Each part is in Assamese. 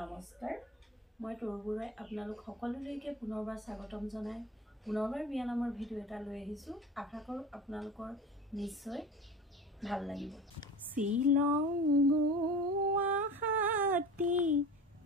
নমস্কাৰ মই তৰুবুৰাই আপোনালোক সকলোলৈকে পুনৰবাৰ স্বাগতম জনাই পুনৰবাৰ বিয়া নামৰ ভিডিঅ' এটা লৈ আহিছোঁ আশা কৰোঁ আপোনালোকৰ নিশ্চয় ভাল লাগিব শ্বিলং গুৱাহাটী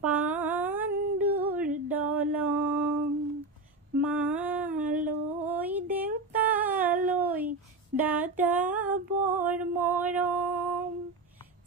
পাণ্ডুৰ দলং মালৈ দেউতালৈ দাদা বৰ মৰম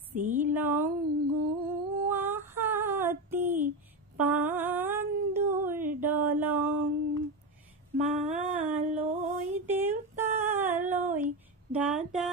শ্বিলং গুৱাহাটী পাণ্ডুৰ দলং মালৈ দেউতালৈ দাদা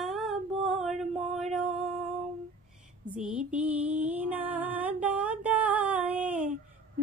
বৰ মৰম যিদিনা দাদায়ে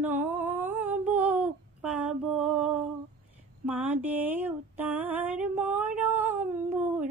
নবৌক পাব মা দেউতাৰ মৰমবোৰ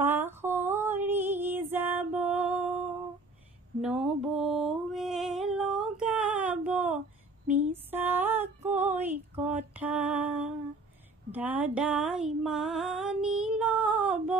পাহৰি যাব নবৌৱে লগাব মিছাকৈ কথা দাদাই মানি ল'ব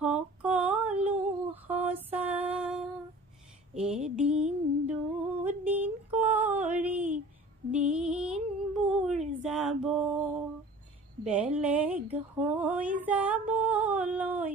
সকলো সঁচা এদিন দুদিন কৰি দিনবোৰ যাব বেলেগ হৈ যাবলৈ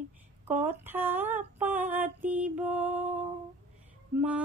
কথা পাতিব মা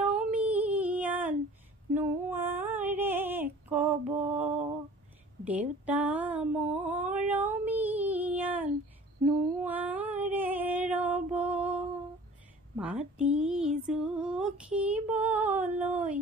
মৰমীয়াল নোৱাৰে ক'ব দেউতা মৰমীয়াল নোৱাৰে ৰ'ব মাটি জুখিবলৈ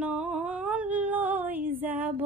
নলৈ যাব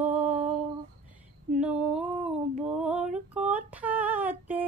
নবৌৰ কথাতে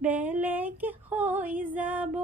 বেলেগ হৈ যাব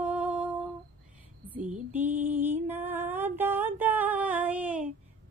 যিদিনা দাদায়ে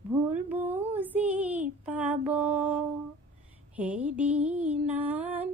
ভুল বুজি পাব সেইদিনা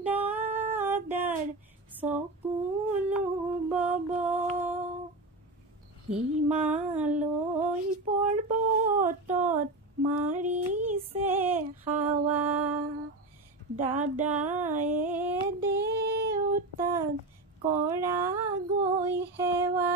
দাদাৰ চকুলো বব হিমালয় পৰ্বতত মাৰিছে হাৱা দাদায়ে দেউতাক কৰাগৈ সেৱা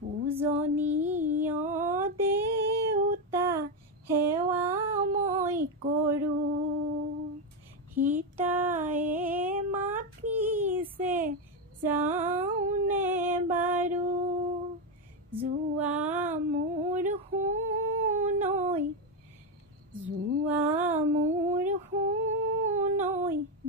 পূজনীয় দেউতা সেৱা মই কৰোঁ সীতায়ে মাতিছে যাওঁনে বাৰু যোৱা মোৰ শুনৈ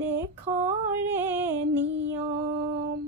দেশৰে নিয়ম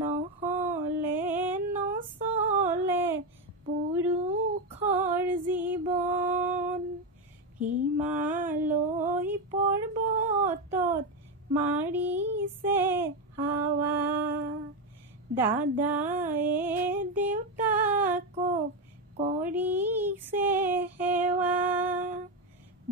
নহ'লে নচলে পুৰুষৰ জীৱন হিমালয় পৰ্বতত মাৰিছে হাৱা দাদায়ে দেউতাকক কৰিছে সেৱা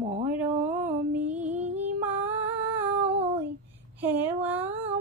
মৰমী মাঐ সেৱা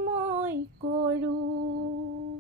মই কৰোঁ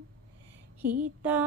সীতা